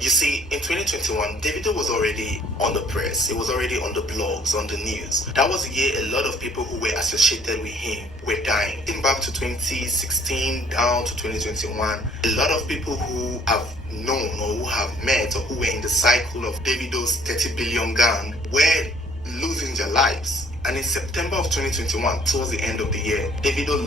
You see, in 2021, Davido was already on the press. He was already on the blogs, on the news. That was the year a lot of people who were associated with him were dying. Think back to 2016 down to 2021, a lot of people who have known or who have met or who were in the cycle of Davido's 30 billion gang were losing their lives. And in September of 2021, towards the end of the year, Davido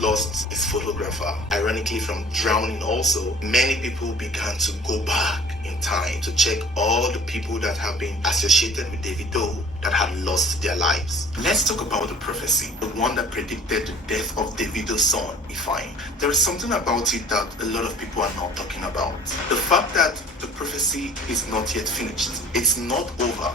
lost his photographer. Ironically, from drowning also, many people began to go back in time to check all the people that have been associated with Davido that had lost their lives. Let's talk about the prophecy, the one that predicted the death of Davido's son, Ifeanyi. There is something about it that a lot of people are not talking about. The fact that the prophecy is not yet finished. It's not over.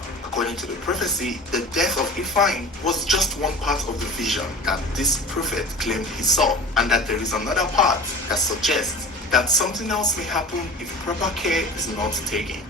According to the prophecy, the death of Ifeanyi was just one part of the vision that this prophet claimed he saw, and that there is another part that suggests that something else may happen if proper care is not taken.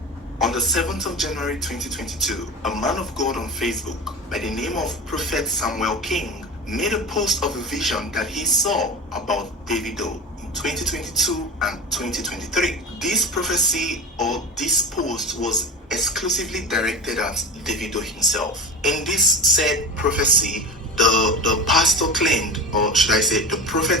On the 7th of January 2022, a man of God on Facebook by the name of Prophet Samuel King made a post of a vision that he saw about Davido in 2022 and 2023. This prophecy or this post was exclusively directed at Davido himself. In this said prophecy, the pastor claimed, or should I say the prophet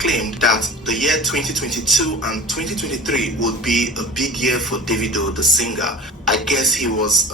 claimed, that the year 2022 and 2023 would be a big year for Davido the singer. I guess he was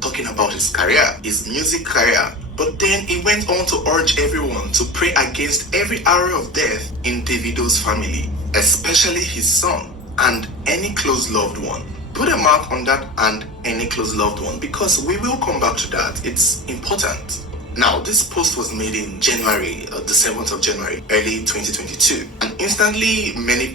talking about his career, his music career. But then he went on to urge everyone to pray against every arrow of death in Davido's family, especially his son and any close loved one. Put a mark on that "and any close loved one" because we will come back to that. It's important. Now, this post was made in January, the 7th of January, early 2022. And instantly, many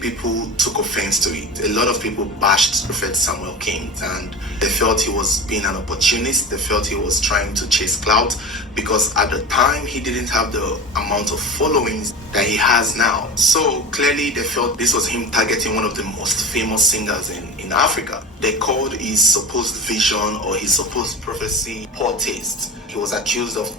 people took offense to it. A lot of people bashed Prophet Samuel King, and they felt he was being an opportunist. They felt he was trying to chase clout because at the time, he didn't have the amount of followings that he has now. So clearly, they felt this was him targeting one of the most famous singers in Africa. They called his supposed vision or his supposed prophecy poor taste. He was accused of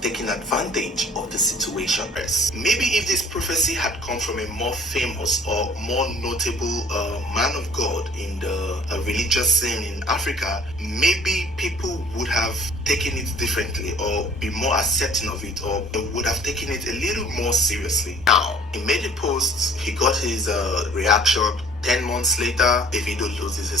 taking advantage of the situation. Maybe if this prophecy had come from a more famous or more notable man of God in the religious scene in Africa, maybe people would have taken it differently or be more accepting of it, or they would have taken it a little more seriously. Now, he made a post, he got his reaction. 10 months later, Davido loses his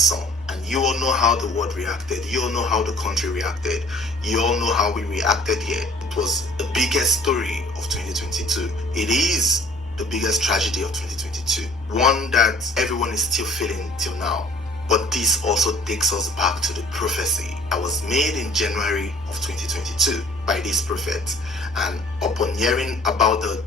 son. And you all know how the world reacted. You all know how the country reacted. You all know how we reacted here. It was the biggest story of 2022. It is the biggest tragedy of 2022. One that everyone is still feeling till now. But this also takes us back to the prophecy that was made in January of 2022 by this prophet. And upon hearing about the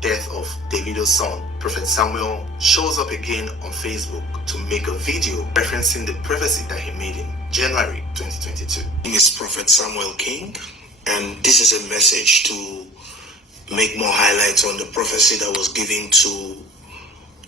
death of Davido's son, Prophet Samuel shows up again on Facebook to make a video referencing the prophecy that he made in January 2022. My name is Prophet Samuel King, and this is a message to make more highlights on the prophecy that was given to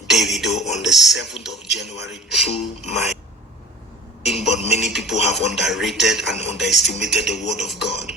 Davido on the 7th of January through my but many people have underrated and underestimated the word of God.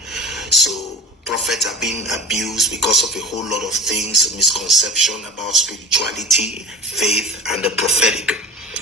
So prophets are being abused because of a whole lot of things, misconception about spirituality, faith, and the prophetic.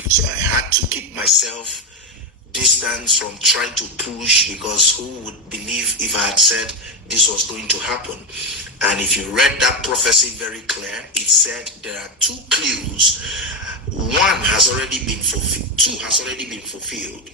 So I had to keep myself distance from trying to push, because who would believe if I had said this was going to happen? And if you read that prophecy very clear, it said there are two clues. One has already been fulfilled. Two has already been fulfilled.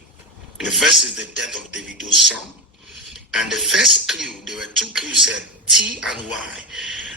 The first is the death of Davido's son. And the first clue, there were two clues said T and Y.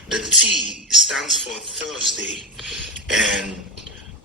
The T stands for Thursday. And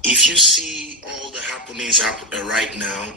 if you see all the happenings happen right now,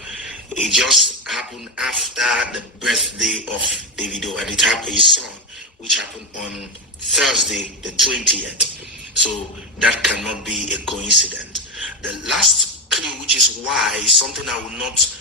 it just happened after the birthday of Davido, and it happened his son, which happened on Thursday, the 20th. So that cannot be a coincidence. The last clue, which is why, is something I will not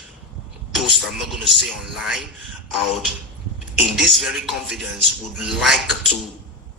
post, I'm not going to say online. I would, in this very confidence, would like to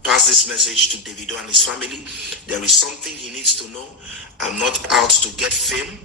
pass this message to Davido and his family. There is something he needs to know. I'm not out to get fame,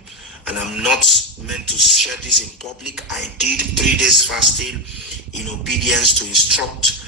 and I'm not meant to share this in public. I did 3 days fasting in obedience to instruct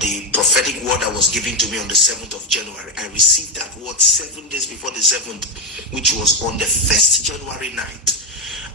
the prophetic word that was given to me on the 7th of January. I received that word 7 days before the 7th, which was on the 1st January night.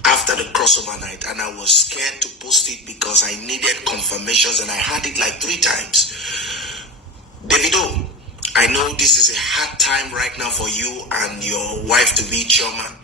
after the crossover night, and I was scared to post it because I needed confirmations, and I had it like 3 times. Davido, I know this is a hard time right now for you and your wife to be Chioma.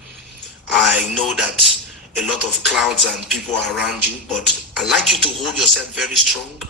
I know that a lot of clouds and people are around you, but I'd like you to hold yourself very strong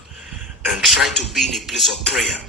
and try to be in a place of prayer,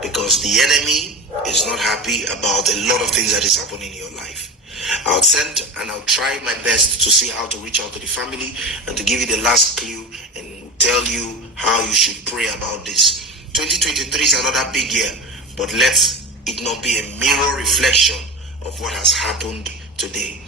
because the enemy is not happy about a lot of things that is happening in your life. I'll send and I'll try my best to see how to reach out to the family and to give you the last clue and tell you how you should pray about this. 2023 is another big year, but let it not be a mirror reflection of what has happened today.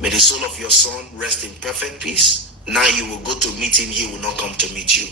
May the soul of your son rest in perfect peace. Now you will go to meet him, he will not come to meet you.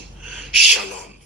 Shalom.